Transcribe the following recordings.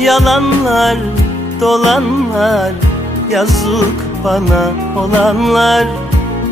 Yalanlar, dolanlar, yazık bana olanlar.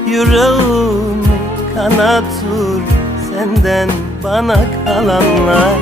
Yüreğimi kanatır senden bana kalanlar.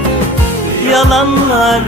Yalanlar,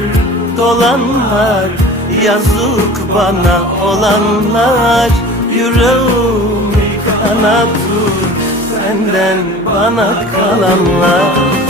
dolanlar, yazık bana olanlar. Yüreğimi kanatır senden bana kalanlar.